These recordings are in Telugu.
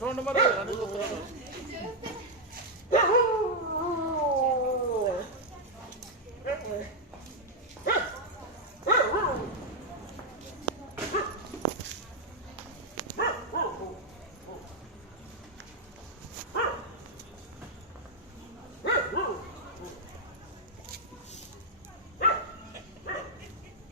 చూడండి మరి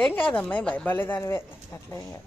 ఏం కాదమ్మాయి భలేదానివే అట్లా ఏం కాదు.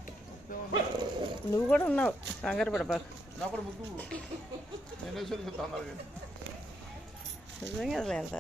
నువ్వు కూడా ఉన్నావు కంగారు పడబాకు. నిజం కదా ఎంత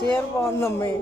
చీర బాగుందమ్మాయి.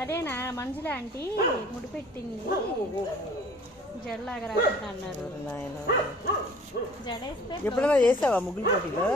అదేనా మంజుల ఆంటీ ముడి పెట్టింది జడలాగా రాకుండా అన్నారు. జడేస్తే ఎప్పుడైనా చేసావా ముగ్గులు పోటీలో?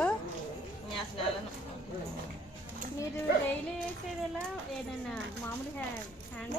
మీరు డైలీ వేసేది ఎలా ఏదైనా మామూలు హ్యాండ్స్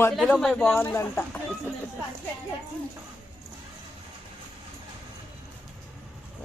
మధ్యలో బాగుందంట.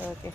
ఓకే.